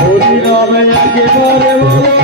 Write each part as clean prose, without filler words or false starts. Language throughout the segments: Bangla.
হরি নামে একেবারে বলো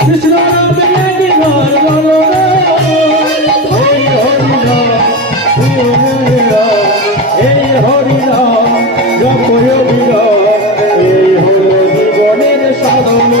কৃষ্ণ নামে একেবারে বলো হরি হরি নাম এই হরি নাম জপয় বিরাম এই হলো জীবনের সাধন।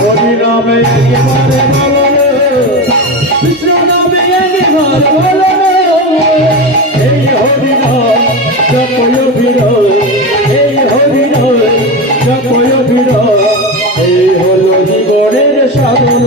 হরি নামে একেবারে বলো কৃষ্ণ নামে একেবারে বলো এই হরি নাম জপয় বিরাম এই হরি নাম জপয় বিরাম এই হলো জীবনের সাধন।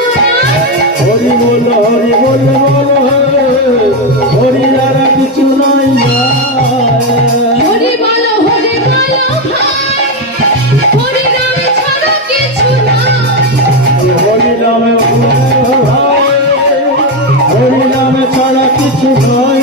হরি বল হরি বল বল হরি আর কিছু নাই হরি বল হরি বল হরি নামে ছাড়া কিছু নাই হরি নামে হরি নামে ছাড়া কিছু নাই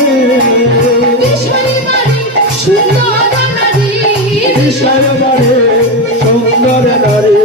বিষয় বাড়ি সুন্দর নারী বিষয় বাড়ি সুন্দর নারী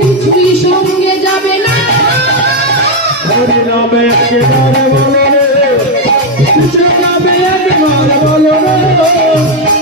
কিছুই সঙ্গে যাবে না হরি নামে একেবারে বলো কৃষ্ণ নামে একেবারে বলো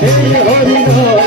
এই হরি নাম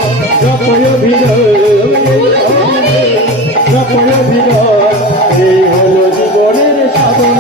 জপয় বিরাম জপয় বিরাম এই হলো জীবনের সাধন।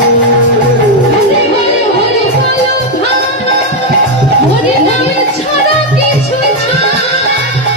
হরি নামে ছাড়া কিছু নাই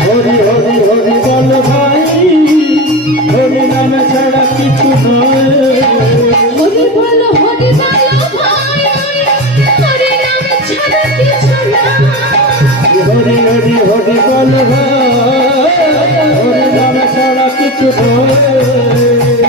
হরি হরি হরি বল ভাই হরি নামে ছাড়া কিছু নয় হরি বল হরি বল ভাই হরি নামে ছাড়া কিছু নাই হরি হরি হরি বল ভাই হরি নামে ছাড়া কিছু নয়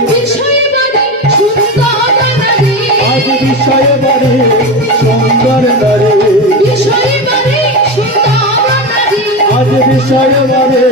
বিষয় বাড়ি সুন্দর নারী আজ বিষয় বাড়ি সুন্দর নারী বিষয় বাড়ি সুন্দর নারী আজ বিষয় বাড়ি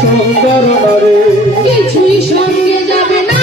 সুন্দর নারী কিছুই সঙ্গে যাবে না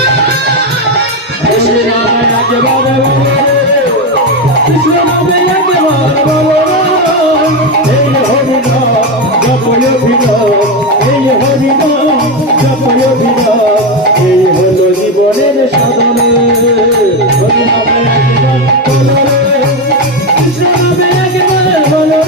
হরি নামে একেবারে বলো কৃষ্ণ নামে একেবারে বলো এই হরি নাম জপয় বিরাম এই হরি নাম জপয় বিরাম এই হলো জীবনের সাধন। হরি নামে একেবারে বলো কৃষ্ণ নামে একেবারে বলো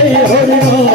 এই হরি নাম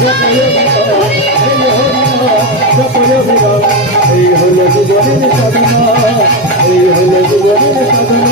জপয় বিরাম এই হরি নাম জপয় বিরাম এই হলো জীবনের সাধনা এই হলো জীবনের সাধনা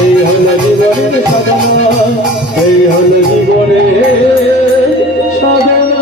এই হলো জীবনের সাধনা এই হলো জীবনের সাধনা।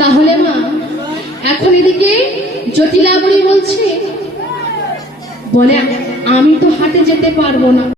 তাহলে মা এখন এদিকে জটিলা বুড়ি বলছে বলে আমি তো হাটে যেতে পারবো না